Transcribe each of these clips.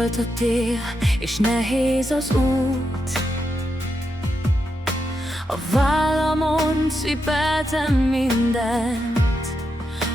volt a tél, és nehéz az út. A vállamon cipeltem mindent,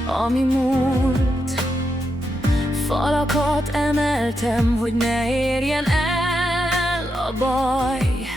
ami múlt. Falakat emeltem, hogy ne érjen el a baj.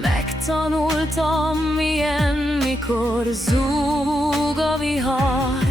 Megtanultam, milyen, mikor zúg a vihar,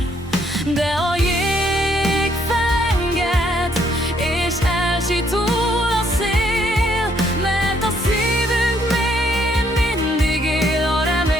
de a jég felenged, és elsitul a szél, mert a szívünk mélyén mindig él a remény.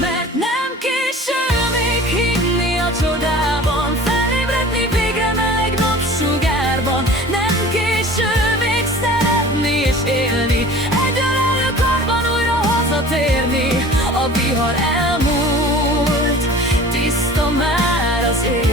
Mert nem késő még hinni a csodában, felébredni végre meleg napsugárban. Nem késő még szeretni és élni, egyölelő karban újra hazatérni. A vihar elmúlt, tiszta már az ég.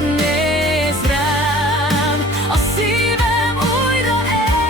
Nézd rám, a szívem újra ég.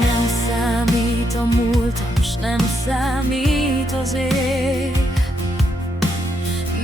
Nem számít a múltam, s nem számít az ég.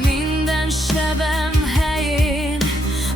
Minden sebem helyén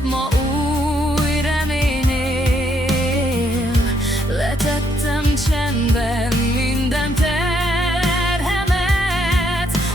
ma új remény él. Letettem csendben minden terhemet,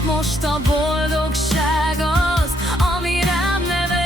most a boldogság az, ami rám nevet.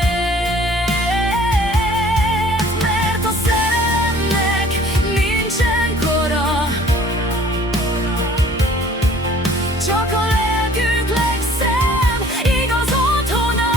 Mert a szerelemnek nincsen kora, csak a lelkünk legszebb igaz otthona.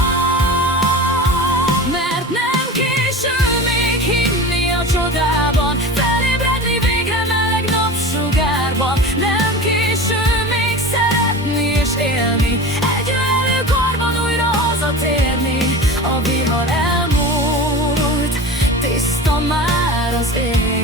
Mert nem késő még hinni a csodában, felébredni végre meleg napsugárban. Nem késő még szeretni és élni, egyölelő karban újra hazatérni. A vihar elmúlt, tiszta már az ég.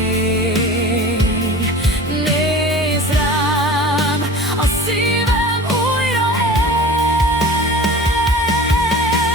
Nézd rám, a szívem újra ég.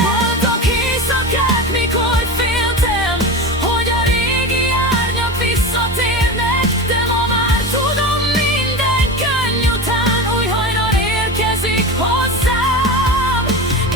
Voltak éjszakák, mikor féltem, hogy a régi árnyak visszatérnek, de ma már tudom, minden könny után új hajnal érkezik hozzám.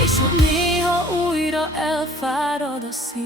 És ha néha újra elfárad a szív,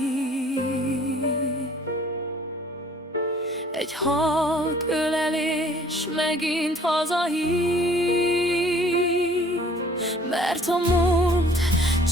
egy halk ölelés megint hazahív. Mert a múlt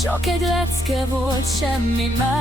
csak egy lecke volt, semmi más.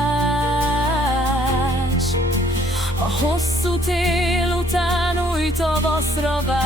A hosszú tél után új tavaszra vársz.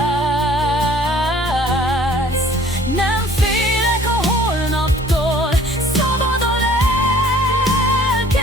Nem félek a holnaptól, szabad a lelkem.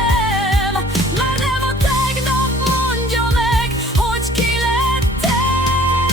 Már nem a tegnap mondja meg, hogy ki lettem.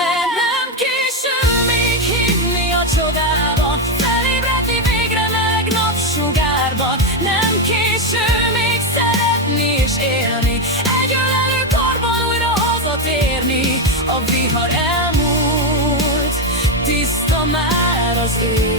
Mert nem késő még hinni a csodában, felébredni végre meleg napsugárban. Nem késő még szeretni és élni, egyölelő karban újra hazatérni. A vihar elmúlt, tiszta már az ég.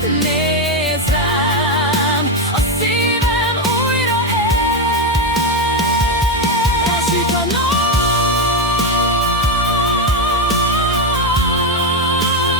Nézd rám, a szívem újra ég. Lassít a nap,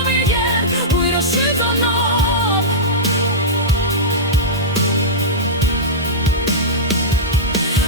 igen, újra süt a nap.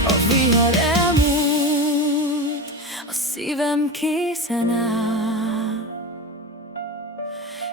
A vihar elmúlt, a szívem készen áll.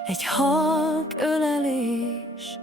Egy halk ölelés,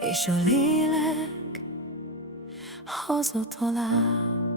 és a lélek hazatalál.